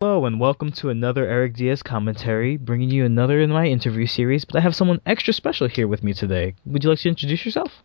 Hello and welcome to another EricDS commentary, bringing you another in my interview series. But I have someone extra special here with me today. Would you like to introduce yourself?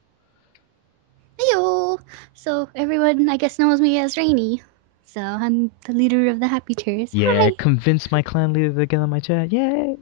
Heyo! So everyone, I guess, knows me as Rainy. So I'm the leader of the Happy Tears. Yeah, Hi! convince my clan leader to get on my chat. Yay!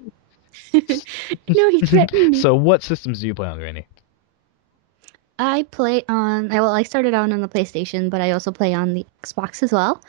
No, he threatened me. So, what systems do you play on, Rainy? I play on, well, I started out on the PlayStation, but I also play on the Xbox as well.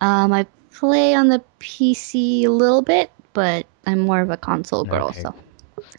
I play on the PC a little bit, but I'm more of a console girl, Okay. so.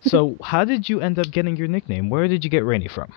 So, how did you end up getting your nickname? Where did you get Rainy from?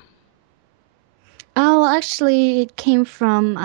Oh, well, actually, it came from,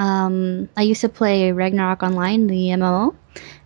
I used to play Ragnarok Online, the MMO,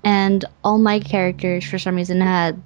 and all my characters, for some reason, had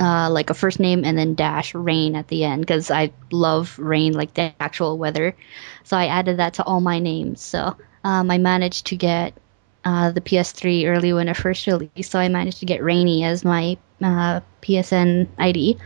like a first name and then dash rain at the end because I love rain, like the actual weather. So I added that to all my names. So I managed to get the PS3 early when it first released. So I managed to get Rainy as my PSN ID.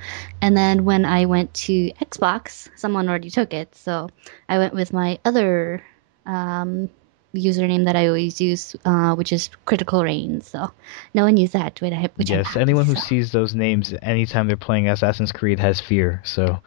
And then when I went to Xbox, someone already took it. So I went with my other um, username that I always use, which is Critical Rain. So no one used that, which I'm Yes, happy. anyone who So. sees those names anytime they're playing Assassin's Creed has fear, so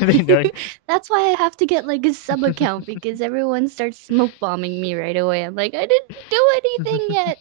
they know. That's why I have to get like a sub account because everyone starts smoke bombing me right away. I'm like, I didn't do anything yet.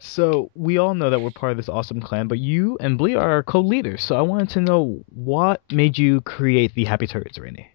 So we all know that we're part of this awesome clan, but you and Blee are our co-leaders. So I wanted to know what made you create the Happy Turrets, Rainy.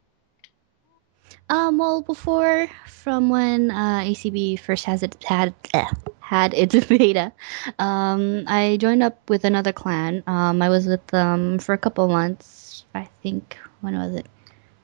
Well, before from when ACB first has it had its beta, I joined up with another clan. I was with them for a couple months. I think when was it?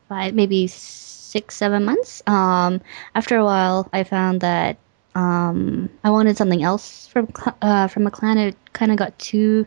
Five, maybe 6, 7 months. After a while, I found that I wanted something else from a clan. It kind of got too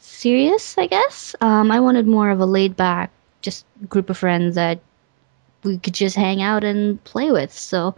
serious, I guess. I wanted more of a laid back, just group of friends that we could just hang out and play with. So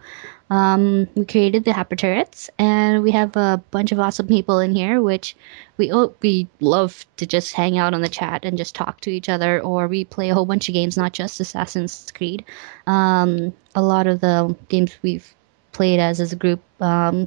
we created the Happy Turrets, and we have a bunch of awesome people in here, which we love to just hang out on the chat and just talk to each other, or we play a whole bunch of games, not just Assassin's Creed. A lot of the games we've played as a group are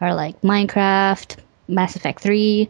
like Minecraft, Mass Effect 3,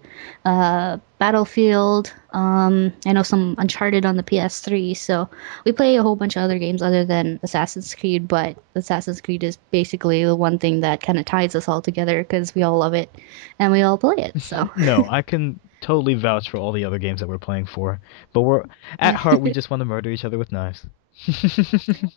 Battlefield. I know some Uncharted on the PS3. So we play a whole bunch of other games other than Assassin's Creed, but Assassin's Creed is basically the one thing that kind of ties us all together because we all love it and we all play it. So No, I can totally vouch for all the other games that we're playing for, but we're at heart we just want to murder each other with knives.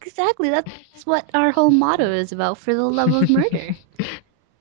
exactly, that's what our whole motto is about, for the love of murder.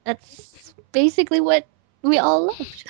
That's basically what we all loved.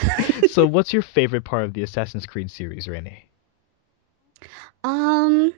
So what's your favorite part of the Assassin's Creed series, Rainy? um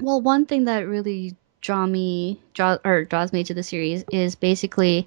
Well, one thing that really draws me to the series is basically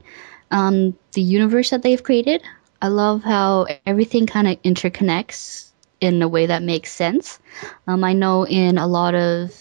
the universe that they've created. I love how everything kind of interconnects in a way that makes sense. I know in a lot of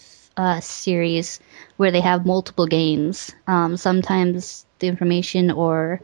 series where they have multiple games, sometimes the information or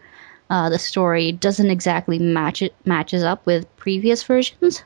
the story doesn't exactly matches up with previous versions.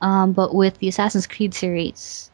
But with the Assassin's Creed series,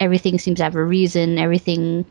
everything seems to have a reason. Everything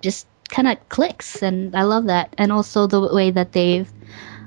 just kind of clicks, and I love that. And also the way that they've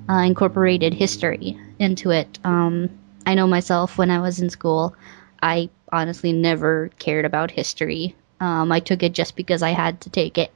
incorporated history into it. I know myself when I was in school, I honestly never cared about history. I took it just because I had to take it.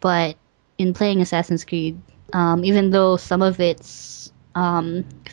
But in playing Assassin's Creed, even though some of it's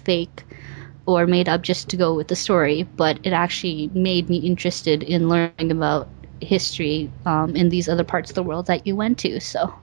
fake or made up just to go with the story, but it actually made me interested in learning about history in these other parts of the world that you went to. So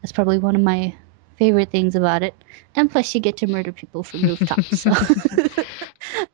that's probably one of my favorite things about it. And plus, you get to murder people from rooftops. So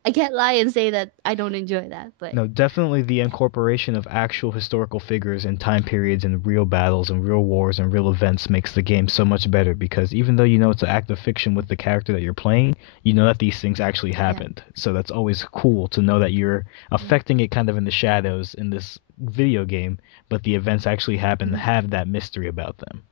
I can't lie and say that I don't enjoy that. But No, definitely the incorporation of actual historical figures and time periods and real battles and real wars and real events makes the game so much better because even though you know it's an act of fiction with the character that you're playing, you know that these things actually yeah, happened. So that's always cool to know that you're yeah, affecting it kind of in the shadows in this video game, but the events actually happen and mhm. have that mystery about them.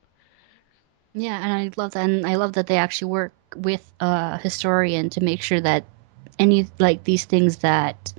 Yeah, and I love that. And I love that they actually work with a historian to make sure that any like these things that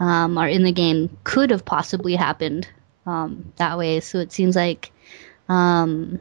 are in the game could have possibly happened that way. So it seems like um,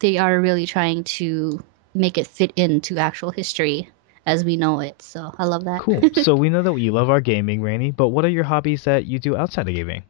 they are really trying to. make it fit into actual history as we know it. So I love that. Cool. So we know that you love our gaming, Rainy, but what are your hobbies that you do outside of gaming?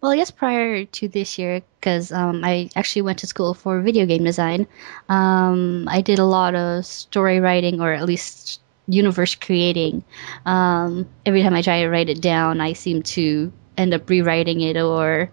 Well, I guess prior to this year, because I actually went to school for video game design, I did a lot of story writing, or at least universe creating. Every time I try to write it down, I seem to end up rewriting it or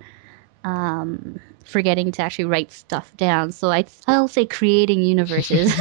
forgetting to actually write stuff down. So I'll say creating universes.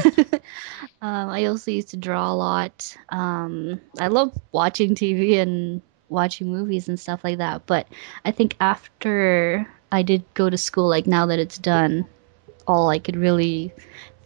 I also used to draw a lot. I love watching TV and watching movies and stuff like that. But I think after I did go to school, like now that it's done, all I could really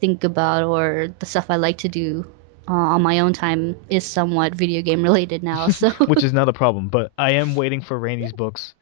think about or the stuff I like to do on my own time is somewhat video game related now. So Which is not a problem, but I am waiting for Rainy's books.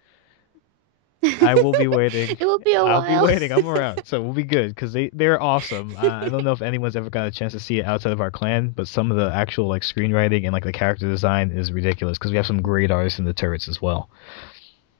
I will be waiting. it will be a I'll be while. waiting. I'm around, so we'll be good because they're awesome. I don't know if anyone's ever got a chance to see it outside of our clan, but some of the actual like screenwriting and like the character design is ridiculous because we have some great artists in the turrets as well.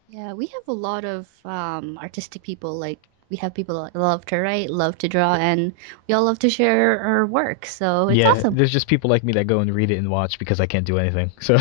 Yeah, we have a lot of artistic people. Like we have people that love to write, love to draw, and we all love to share our work. So it's Yeah, awesome. there's just people like me that go and read it and watch because I can't do anything. So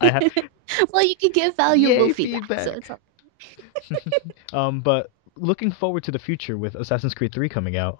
I have Well, you can give valuable yay feedback, so it's feedback. all. But looking forward to the future with Assassin's Creed 3 coming out,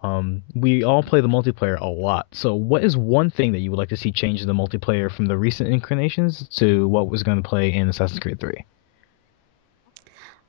we all play the multiplayer a lot. So what is one thing that you would like to see change in the multiplayer from the recent incarnations to what was going to play in Assassin's Creed 3?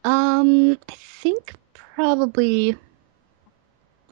I think probably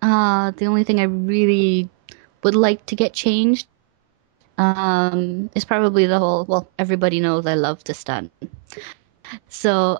the only thing I really would like to get changed is probably the whole. Well, everybody knows I love to stun, so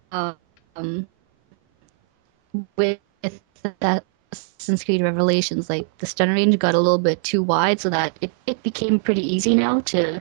um with that Assassin's Creed Revelations, like the stun range got a little bit too wide, so that it became pretty easy now to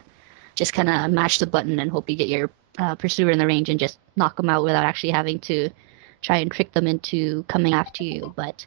just kind of mash the button and hope you get your pursuer in the range and just knock them out without actually having to try and trick them into coming after you. But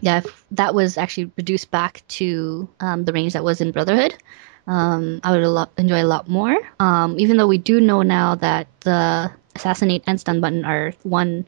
yeah, if that was actually reduced back to the range that was in Brotherhood, I would enjoy a lot more. Even though we do know now that the assassinate and stun button are one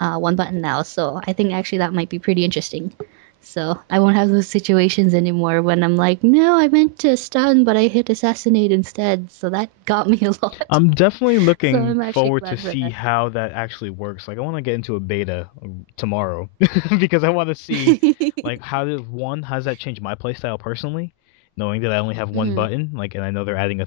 button now. So I think actually that might be pretty interesting. So I won't have those situations anymore when I'm like, no, I meant to stun, but I hit assassinate instead. So that got me a lot. I'm definitely So looking I'm actually forward to glad for see that. how that actually works. Like I want to get into a beta tomorrow because I want to see like how does that change my playstyle personally, knowing that I only have one hmm button, like and I know they're adding a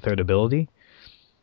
third ability.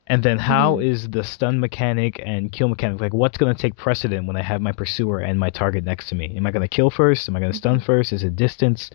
And then how hmm is the stun mechanic and kill mechanic? Like what's going to take precedent when I have my pursuer and my target next to me? Am I going to kill first? Am I going to stun hmm first? Is it distance?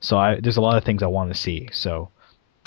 So there's a lot of things I want to see. So,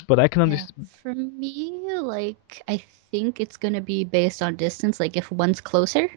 but I can Yeah, understand. for me, like I think it's gonna be based on distance. Like if one's closer,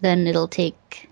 then it'll take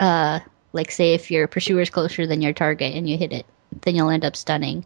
uh like say if your pursuer's closer than your target and you hit it, then you'll end up stunning.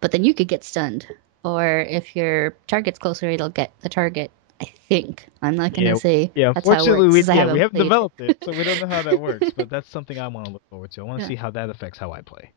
But then you could get stunned. Or if your target's closer, it'll get the target. I think. I'm not gonna Yeah, say yeah. that's how it Unfortunately, works we because I yeah we haven't haven't played it. developed it, so we don't know how that works. But that's something I want to look forward to. I want to Yeah. see how that affects how I play.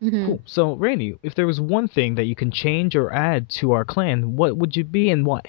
hmm Cool. So, Rainy, if there was one thing that you can change or add to our clan, what would you be and why?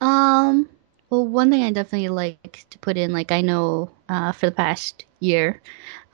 Um, well, one thing I definitely like to put in, like I know for the past year,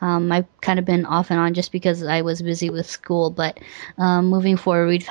I've kind of been off and on just because I was busy with school. But moving forward, we've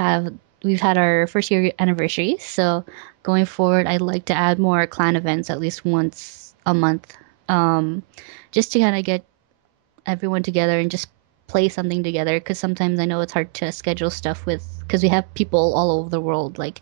had our first year anniversary, so going forward, I'd like to add more clan events at least once a month, um, just to kind of get everyone together and just play something together. Because sometimes I know it's hard to schedule stuff with because we have people all over the world. Like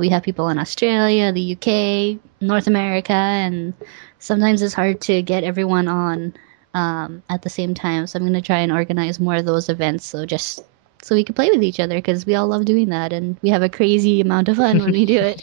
we have people in Australia, the UK, North America, and sometimes it's hard to get everyone on at the same time. So I'm gonna try and organize more of those events. So just so we can play with each other because we all love doing that and we have a crazy amount of fun when we do it.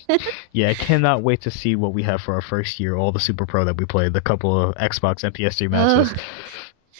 Yeah, I cannot wait to see what we have for our first year, all the Super Pro that we played, the couple of Xbox and PS3 matches.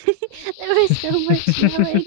Oh, there was so much yelling.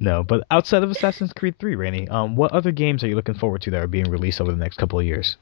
No, but outside of Assassin's Creed 3, Rainy, what other games are you looking forward to that are being released over the next couple of years?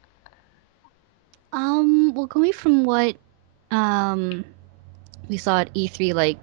Well, going from what um we saw at E3, like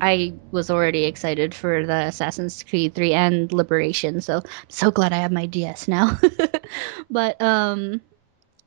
I was already excited for the Assassin's Creed 3 and Liberation, so I'm so glad I have my DS now. But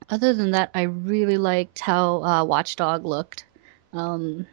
Other than that, I really liked how Watchdog looked. Um,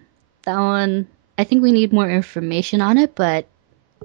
that one, I think we need more information on it, but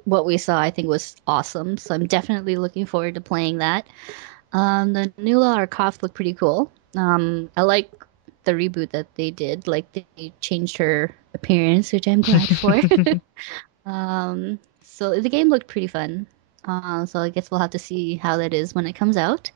what we saw, I think, was awesome. So I'm definitely looking forward to playing that. The new Lara Croft looked pretty cool. I like the reboot that they did. Like they changed her appearance, which I'm glad for. So the game looked pretty fun. So I guess we'll have to see how that is when it comes out.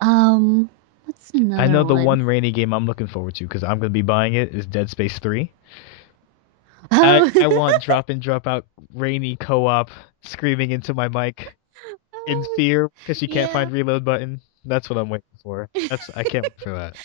Um, what's I another know the one? one rainy game I'm looking forward to because I'm gonna be buying it is Dead Space 3. Oh, I want drop in drop out rainy co-op screaming into my mic in oh, fear because she can't yeah. find reload button. That's what I'm waiting for. I can't wait for that.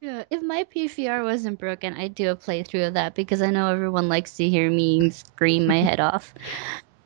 Yeah, if my PVR wasn't broken, I'd do a playthrough of that because I know everyone likes to hear me scream my head off.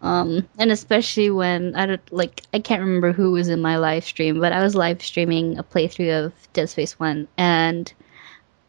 And especially when I can't remember who was in my live stream, but I was live streaming a playthrough of Dead Space 1 and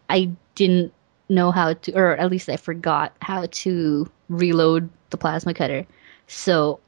I didn't know how to, or at least I forgot how to reload the plasma cutter. So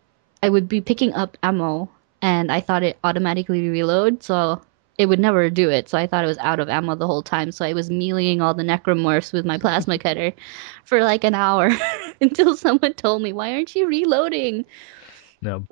I would be picking up ammo and I thought it automatically reload, so it would never do it. So I thought it was out of ammo the whole time. So I was meleeing all the necromorphs with my plasma cutter for like an hour until someone told me, "Why aren't you reloading?" No.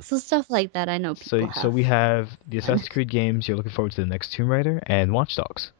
So stuff like that I know people So have we have the fun. Assassin's Creed games. You're looking forward to the next Tomb Raider and Watch Dogs.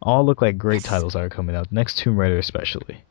All look like great Yes. titles that are coming out. Next Tomb Raider especially.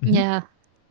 Hmm. Yeah,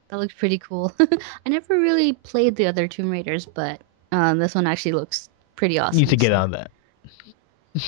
that looks pretty cool. I never really played the other Tomb Raiders, but this one actually looks pretty Need to awesome. get So on that.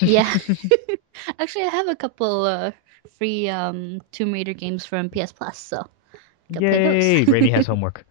yeah, actually, I have a couple free Tomb Raider games from PS Plus, so gotta play those. Yay! Rainy has homework.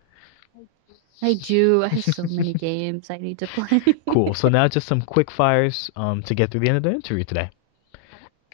I do. I have so many games I need to play. Cool. So now just some quick fires to get through the end of the interview today.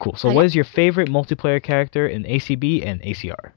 Cool. So Okay. what is your favorite multiplayer character in ACB and ACR?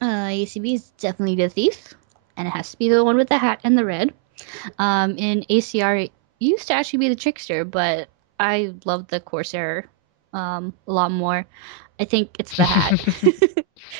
ACB is definitely the thief, and it has to be the one with the hat and the red. In ACR, it used to actually be the trickster, but I love the Corsair a lot more. I think it's the hat.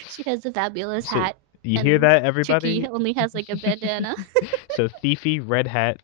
She has a fabulous So hat, you hear and that, Tricky everybody? only has like a bandana. So Thiefy, Red Hat,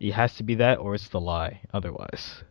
it has to be that or it's the lie otherwise.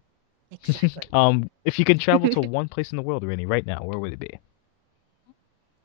Exactly. If you can travel to one place in the world, Rainy, right now, where would it be?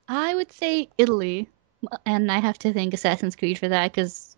I would say Italy, and I have to thank Assassin's Creed for that because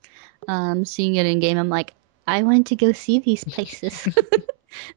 seeing it in game, I'm like, I want to go see these places.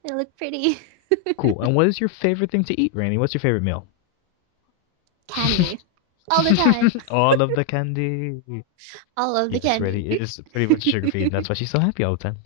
They look pretty. Cool. And what is your favorite thing to eat, Rainy? What's your favorite meal? Candy. All the time. All of the candy. All of the Yes, candy. Rainy is pretty much a sugar feed, and that's why she's so happy all the time.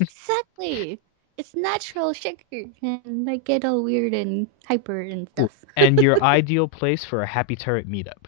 Exactly. It's natural sugar, and I get all weird and hyper and Cool. stuff. And your ideal place for a happy turret meetup?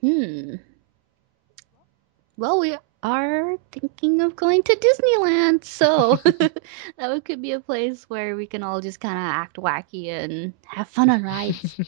Hmm. Well, we are thinking of going to Disneyland, so could be a place where we can all just kind of act wacky and have fun on rides.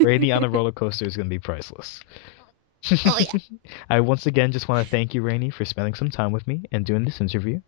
Rainy on a roller coaster is going to be priceless. Oh yeah. I once again just want to thank you, Rainy, for spending some time with me and doing this interview.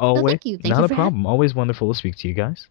No, Always, thank you. Thank not you a for having problem. Always wonderful to speak to you guys.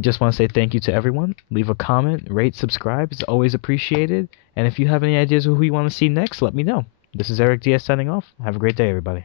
Just want to say thank you to everyone. Leave a comment, rate, subscribe. It's always appreciated. And if you have any ideas of who you want to see next, let me know. This is EricDS signing off. Have a great day, everybody.